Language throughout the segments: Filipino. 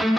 Sipot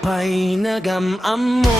pa'y nagamamota,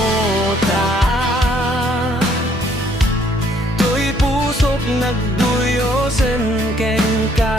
to'y pusok nagduyosen ken ka.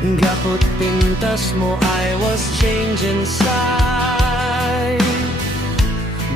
Gapot pintas mo, I was changing side.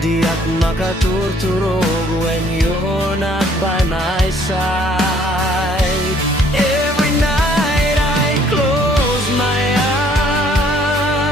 Di at makaturturog when you're not by my side. Every night I close my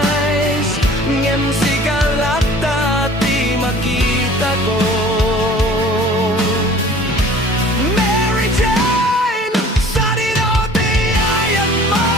eyes, ngem si kalata ti makita ko. Maryjane, sa dinote ayan mo.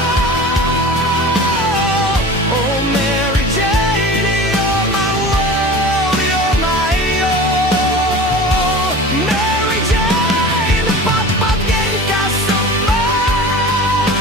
Oh Maryjane, you're my world, you're my all. Maryjane, papagyan ka so much.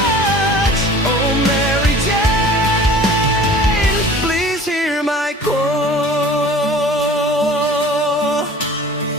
Oh Maryjane, please hear my call.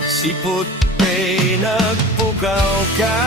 Sipot pa'y nagpukaw ka,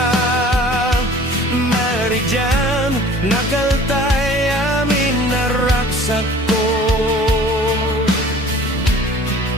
Maryjane, nakaltay amin na raksak ko.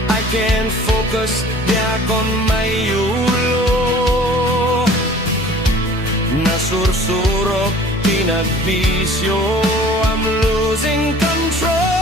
I can't focus, di ako mayulo. Nasursurok, pinagbisyo, I'm losing control.